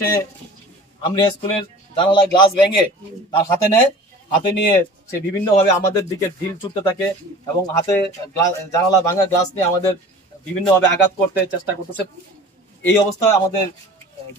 সে আমরা স্কুলের জানালায় গ্লাস ভেঙে তার হাতে নেয়, হাতে নিয়ে সে বিভিন্ন ভাবে আমাদের দিকে ঢিল ছুটতে থাকে এবং হাতে জানালা ভাঙা গ্লাস নিয়ে আমাদের বিভিন্ন ভাবে আঘাত করতে চেষ্টা করতেছে। এই অবস্থায় আমাদের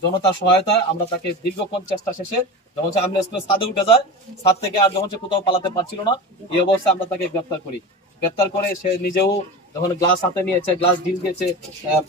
জনতার সহায়তায় আমরা তাকে দীর্ঘক্ষণ চেষ্টা শেষে যখন সে আমরা স্কুলের ছাদে উঠে যায়, ছাদ থেকে আর যখন সে কোথাও পালাতে পারছিল না, এই অবস্থায় আমরা তাকে গ্রেপ্তার করি। গ্রেপ্তার করে সে নিজেও যখন গ্লাস হাতে নিয়েছে, গ্লাস ঢিল দিয়েছে,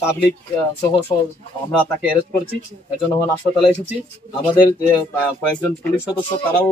পাবলিক সহ আমরা তাকে অ্যারেস্ট করেছি। এর জন্য হাসপাতালে এসেছি। আমাদের কয়েকজন পুলিশ সদস্য তারাও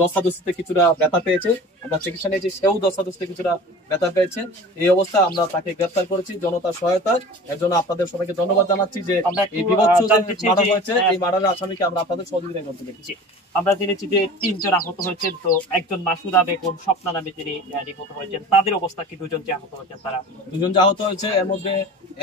দস্তাদস্তিতে কিছুটা ব্যথা পেয়েছে, আমরা চিকিৎসা নিয়েছি, সেও দস্তাদস্তিতে কিছুটা ব্যথা পেয়েছে। এই অবস্থায় আমরা তাকে গ্রেপ্তার করেছি জনতার সহায়তায়। এর জন্য আপনাদের সবাইকে ধন্যবাদ জানাচ্ছি যে এই বিভৎস যে মার্ডার হয়েছে, এই মার্ডারের আসামিকে আমরা আপনাদের সহযোগিতা করতে পেরেছি। আমরা জেনেছি যে 3 জন আহত হয়েছেন, তো একজন মাসুদা বেগম স্বপ্না নামে যিনি নিহত হয়েছেন, তাদের অবস্থা কি? 2 জন যে আহত হয়েছেন তারা? 2 জন যে আহত হয়েছে এর মধ্যে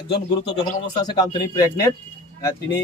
একজন গুরুতর জখম অবস্থা আছে, কারণ তিনি প্রেগনেন্ট, তিনি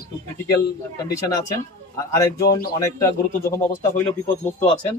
একটু ক্রিটিক্যাল কন্ডিশনে আছেন। আর আরেকজন অনেকটা গুরুতর জখম অবস্থা হইলেও বিপদ মুক্ত আছেন,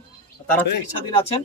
তারা চিকিৎসাধীন আছেন।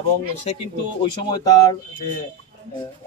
এবং সে কিন্তু ওই সময় তার যে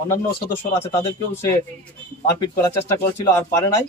অন্যান্য সদস্যরা আছে তাদেরকেও সে মারপিট করার চেষ্টা করেছিল, আর পারে নাই।